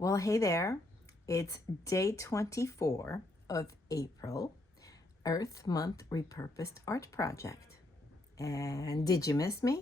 Well, hey there. It's day 24 of April, Earth Month Repurposed Art Project. And did you miss me?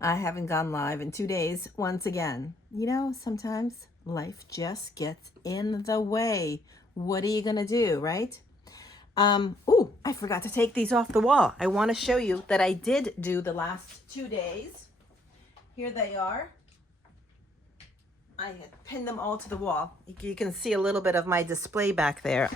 I haven't gone live in 2 days once again. You know, sometimes life just gets in the way. What are you going to do, right? I forgot to take these off the wall. I want to show you that I did do the last 2 days. Here they are. I had pinned them all to the wall. You can see a little bit of my display back there.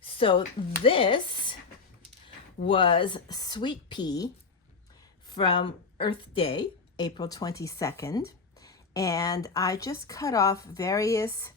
So this was Sweet Pea from Earth Day, April 22nd. And I just cut off various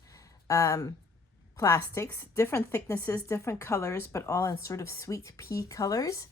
plastics, different thicknesses, different colors, but all in sort of sweet pea colors.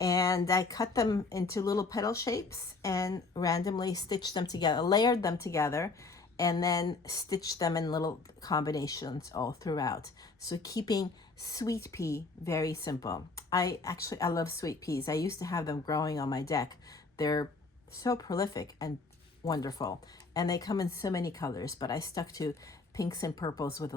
And I cut them into little petal shapes and randomly stitched them together, layered them together, and then stitched them in little combinations all throughout. So keeping sweet pea very simple. I love sweet peas. I used to have them growing on my deck. They're so prolific and wonderful. And they come in so many colors, but I stuck to pinks and purples with a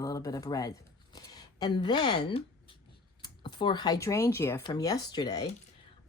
little bit of red. And then for hydrangea from yesterday,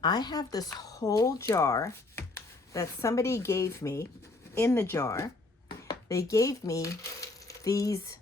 I have this whole jar that somebody gave me. In the jar, they gave me these,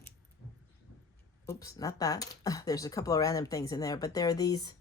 oops, not that. There's a couple of random things in there, but there are these,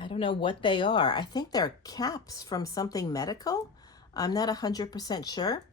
I don't know what they are. I think they're caps from something medical. I'm not 100% sure,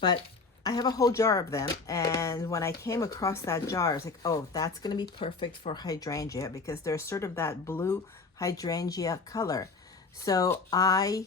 but I have a whole jar of them. And when I came across that jar, I was like, oh, that's going to be perfect for hydrangea because they're sort of that blue hydrangea color. So I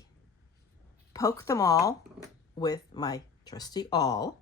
poked them all with my trusty awl,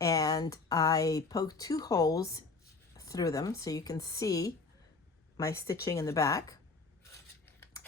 and I poked 2 holes through them so you can see my stitching in the back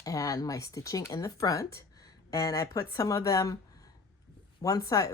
and my stitching in the front. And I put some of them one side,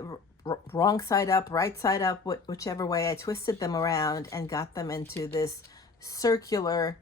wrong side up, right side up, whichever way. I twisted them around and got them into this circular,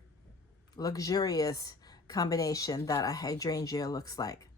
luxurious combination that a hydrangea looks like.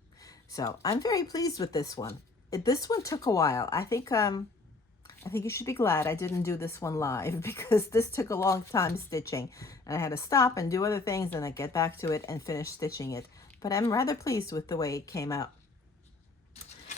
So I'm very pleased with this one. This one took a while. I think you should be glad I didn't do this one live because this took a long time stitching, and I had to stop and do other things and then get back to it and finish stitching it. But I'm rather pleased with the way it came out.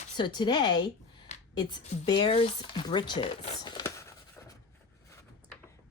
So today it's Bear's Breeches.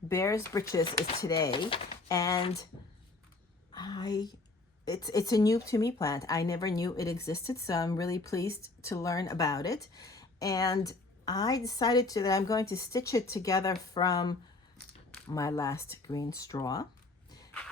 Bear's Breeches is today, and it's a new to me plant. I never knew it existed, so I'm really pleased to learn about it. And I decided that I'm going to stitch it together from my last green straw.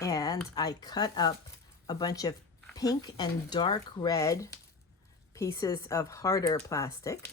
And I cut up a bunch of pink and dark red pieces of harder plastic.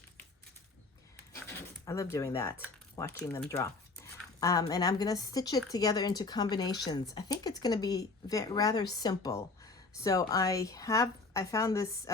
I love doing that, watching them drop. And I'm going to stitch it together into combinations. I think it's going to be rather simple. So I found this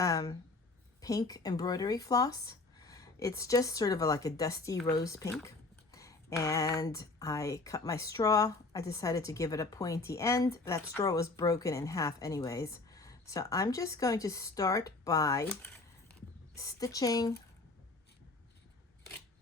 pink embroidery floss. It's just sort of like a dusty rose pink. And I cut my straw. I decided to give it a pointy end. That straw was broken in half anyways. So I'm just going to start by stitching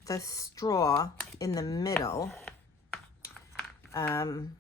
the straw in the middle. I'm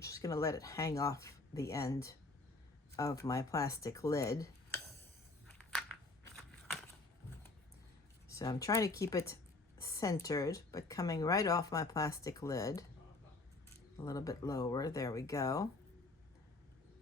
just going to let it hang off the end of my plastic lid. So I'm trying to keep it centered, but coming right off my plastic lid. A little bit lower. There we go.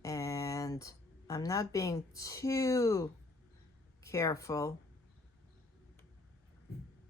And I'm not being too careful.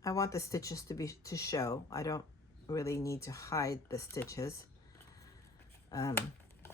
I want the stitches to show. I don't really need to hide the stitches.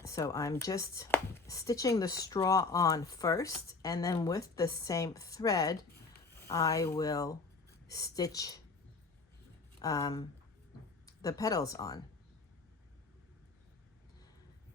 So I'm just stitching the straw on first, and then with the same thread I will stitch the petals on.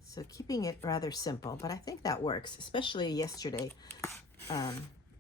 So keeping it rather simple, but I think that works, especially yesterday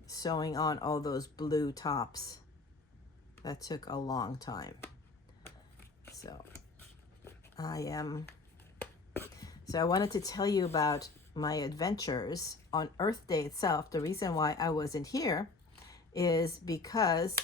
sewing on all those blue tops. That took a long time. So I wanted to tell you about my adventures on Earth Day itself. The reason why I wasn't here is because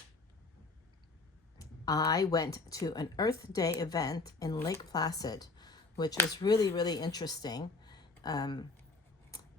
I went to an Earth Day event in Lake Placid, which was really, really interesting.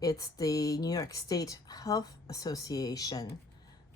It's the New York State Health Association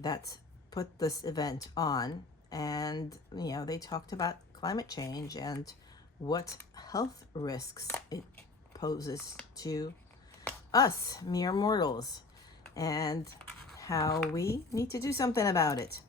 that's put this event on, and they talked about climate change and what health risks it poses to us mere mortals, and how we need to do something about it.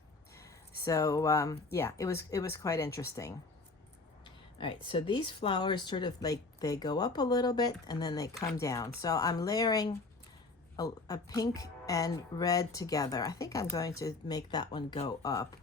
So yeah, it was quite interesting. All right, so these flowers sort of like, they go up a little bit and then they come down. So I'm layering a pink and red together. I think I'm going to make that one go up.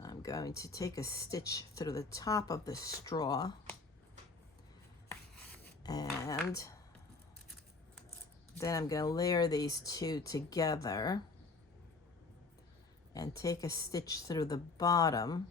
I'm going to take a stitch through the top of the straw, and then I'm going to layer these two together and take a stitch through the bottom.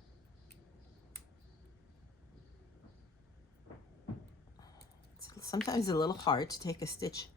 It's sometimes a little hard to take a stitch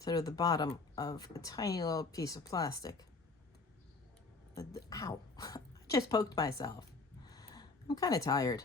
through the bottom of a tiny little piece of plastic. Ow, I just poked myself. I'm kind of tired.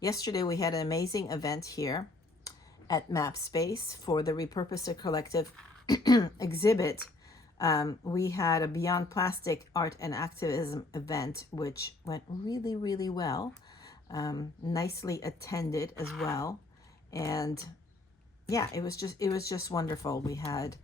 Yesterday we had an amazing event here at Map Space for the Repurposed Collective exhibit. We had a Beyond Plastic Art and Activism event, which went really, really well. Nicely attended as well. And yeah, it was just wonderful. We had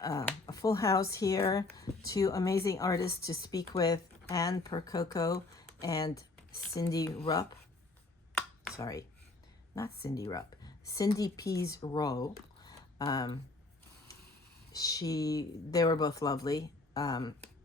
a full house here, two amazing artists to speak with, Anne Percoco and Cindy Rupp. Sorry, not Cindy Rupp. Cindy Pease Rowe. They were both lovely.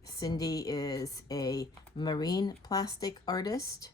Cindy is a marine plastic artist,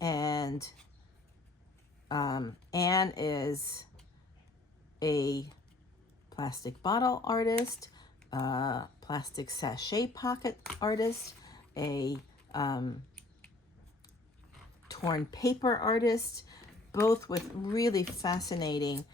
and Anne is a plastic bottle artist, plastic sachet pocket artist, a torn paper artist, both with really fascinating,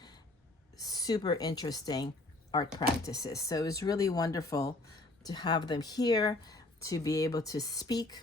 super interesting art practices. So it was really wonderful to have them here, to be able to speak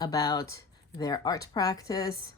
about their art practice.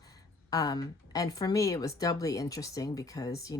And for me, it was doubly interesting because,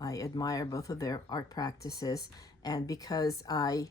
I admire both of their art practices, and because I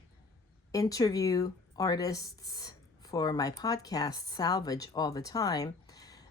interview artists for my podcast, Salvage, all the time,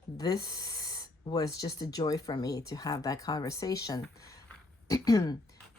this was just a joy for me to have that conversation.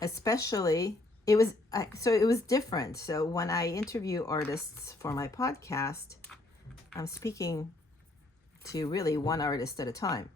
Especially, it was different. So when I interview artists for my podcast, I'm speaking to really one artist at a time.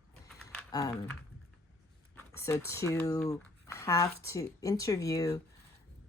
So to have to interview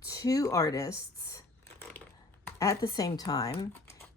two artists at the same time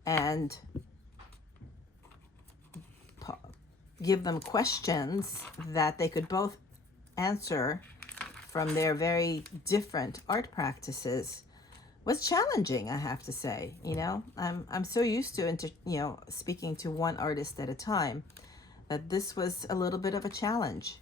and give them questions that they could both answer from their very different art practices was challenging, I have to say. I'm so used to speaking to one artist at a time, that this was a little bit of a challenge,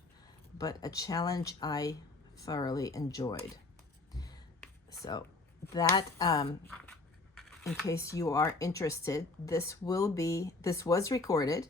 but a challenge I thoroughly enjoyed. So that, in case you are interested, this was recorded,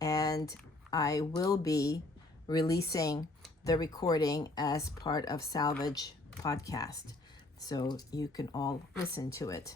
and I will be releasing the recording as part of Salvage podcast, so you can all listen to it.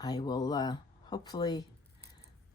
I will hopefully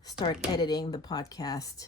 start editing the podcast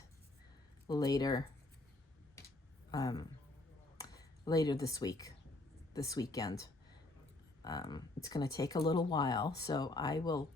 later this weekend. It's going to take a little while, so I will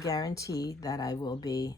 guarantee that I will be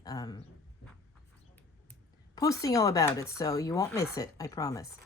posting all about it, so you won't miss it. I promise.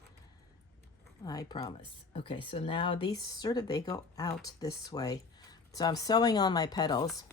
Okay, so now these they go out this way. So I'm sewing on my petals.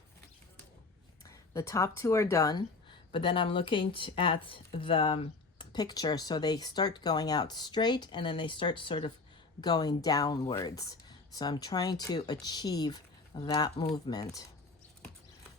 The top two are done, but then I'm looking at the picture, so they start going out straight, and then they start sort of going downwards. So I'm trying to achieve that movement.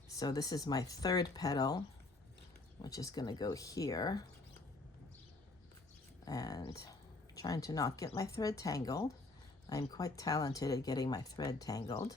So this is my third petal, which is going to go here. And trying to not get my thread tangled. I'm quite talented at getting my thread tangled.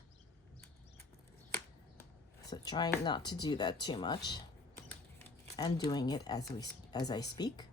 So trying not to do that too much, and doing it as I speak.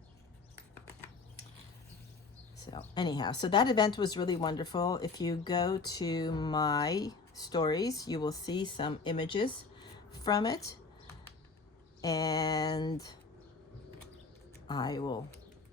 So anyhow, so that event was really wonderful. If you go to my stories, you will see some images from it, and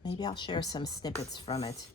maybe I'll share some snippets from it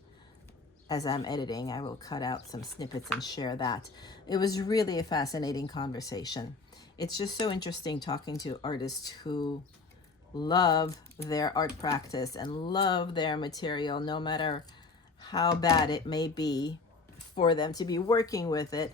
as I'm editing. I will cut out some snippets and share that. It was really a fascinating conversation. It's just so interesting talking to artists who love their art practice and love their material, no matter how bad it may be for them to be working with it.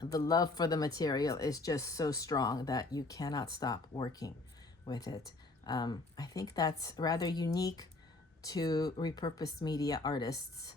The love for the material is just so strong that you cannot stop working with it. I think that's rather unique to repurposed media artists.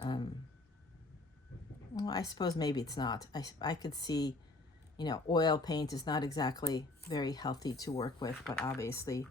Well, I suppose maybe it's not. I could see, oil paint is not exactly very healthy to work with, but obviously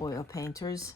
oil painters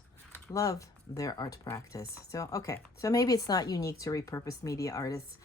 love their art practice. So, okay. So maybe it's not unique to repurposed media artists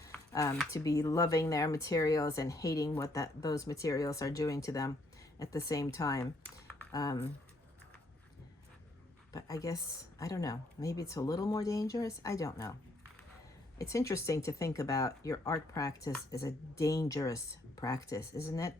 to be loving their materials and hating what those materials are doing to them at the same time. But I guess, I don't know, maybe it's a little more dangerous. I don't know. It's interesting to think about your art practice as a dangerous practice, isn't it?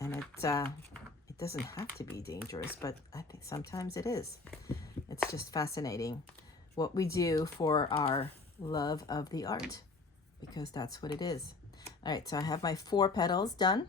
And it doesn't have to be dangerous, but I think sometimes it is. It's just fascinating what we do for our love of the art, because that's what it is. All right, so I have my 4 petals done.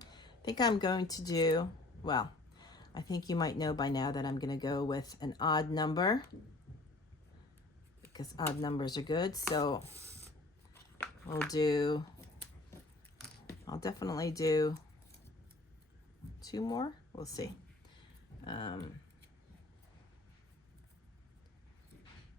I think I'm going to do, well, I think you might know by now that I'm going to go with an odd number, because odd numbers are good. So I'll definitely do 2 more. We'll see.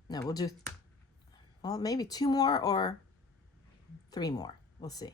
No, we'll do, well, maybe 2 more or 3 more. We'll see.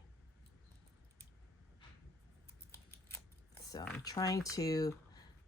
So I'm trying to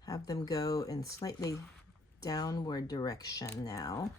have them go in slightly downward direction now,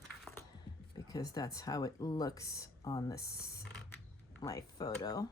because that's how it looks on my photo.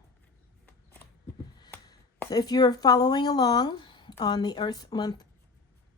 So if you're following along on the Earth Month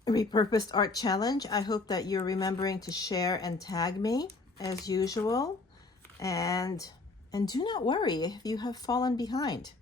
Repurposed Art Challenge, I hope that you're remembering to share and tag me as usual, and do not worry if you have fallen behind.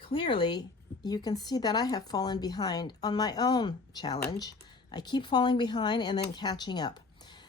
Clearly, you can see that I have fallen behind on my own challenge. I keep falling behind and then catching up.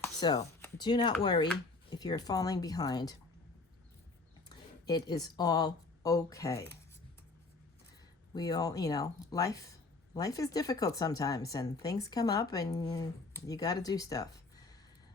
So do not worry if you're falling behind. It is all okay. We all, life is difficult sometimes, and things come up and you got to do stuff.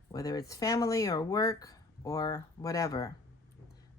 Whether it's family or work or whatever,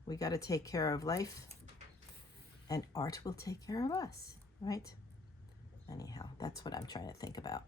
we got to take care of life, and art will take care of us, right? Anyhow, that's what I'm trying to think about.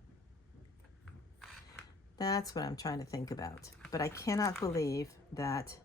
That's what I'm trying to think about. But I cannot believe that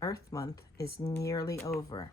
Earth Month is nearly over.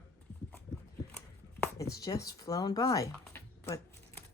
It's just flown by. But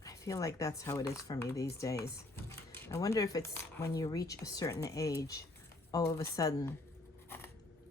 I feel like that's how it is for me these days. I wonder if it's when you reach a certain age, all of a sudden,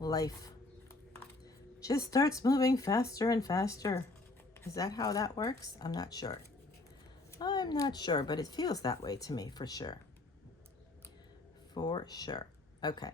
life just starts moving faster and faster. Is that how that works? I'm not sure. I'm not sure, but it feels that way to me for sure. For sure. Okay.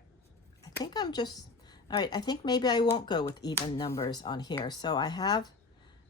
I think I'm just, all right, I think maybe I won't go with even numbers on here. So I have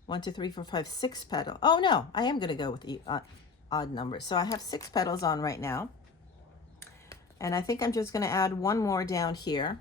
1, 2, 3, 4, 5, 6 petals. Oh no, I am going to go with odd numbers. So I have 6 petals on right now. And I think I'm just going to add 1 more down here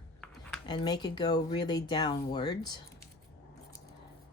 and make it go really downwards,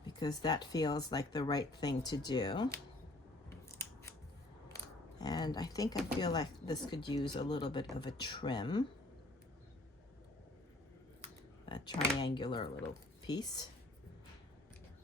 because that feels like the right thing to do. And I feel like this could use a little bit of a trim. A triangular little piece.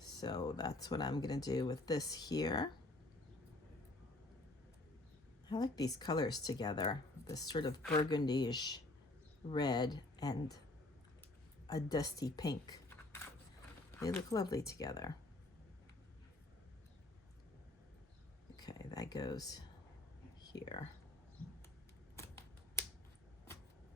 So that's what I'm going to do with this here. I like these colors together. This sort of burgundy-ish red and a dusty pink. They look lovely together. Okay, that goes here.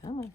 Come on.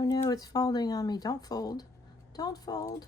Oh no, it's folding on me. Don't fold. Don't fold.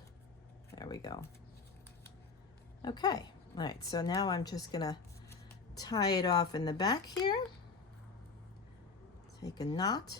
There we go. Okay. All right, so now I'm just gonna tie it off in the back here. Take a knot.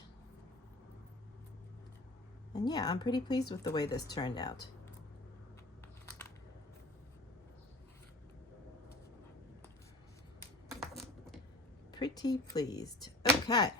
And yeah, I'm pretty pleased with the way this turned out. Pretty pleased. Okay,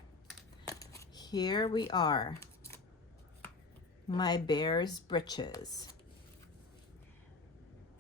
here we are. My bear's breeches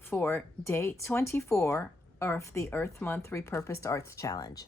for day 24 of the Earth Month Repurposed Arts Challenge.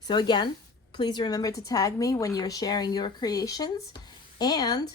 So again, please remember to tag me when you're sharing your creations, and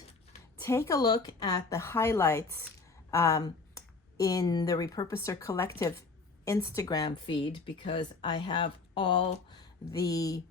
take a look at the highlights in the Repurposer Collective Instagram feed, because I have all the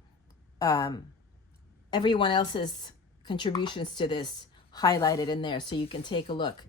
everyone else's contributions to this highlighted in there, so you can take a look.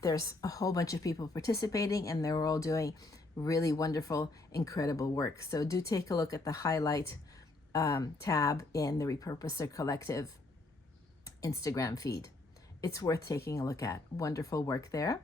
There's a whole bunch of people participating, and they're all doing really wonderful, incredible work. So do take a look at the highlight tab in the Repurposer Collective Instagram feed. It's worth taking a look at. Wonderful work there.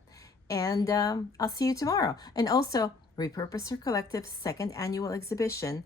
And I'll see you tomorrow. And also, Repurposer Collective's second annual exhibition,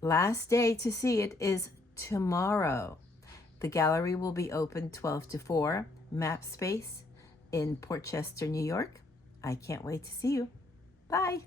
last day to see it is tomorrow. The gallery will be open 12 to 4, Map Space in Port Chester, New York. I can't wait to see you. Bye.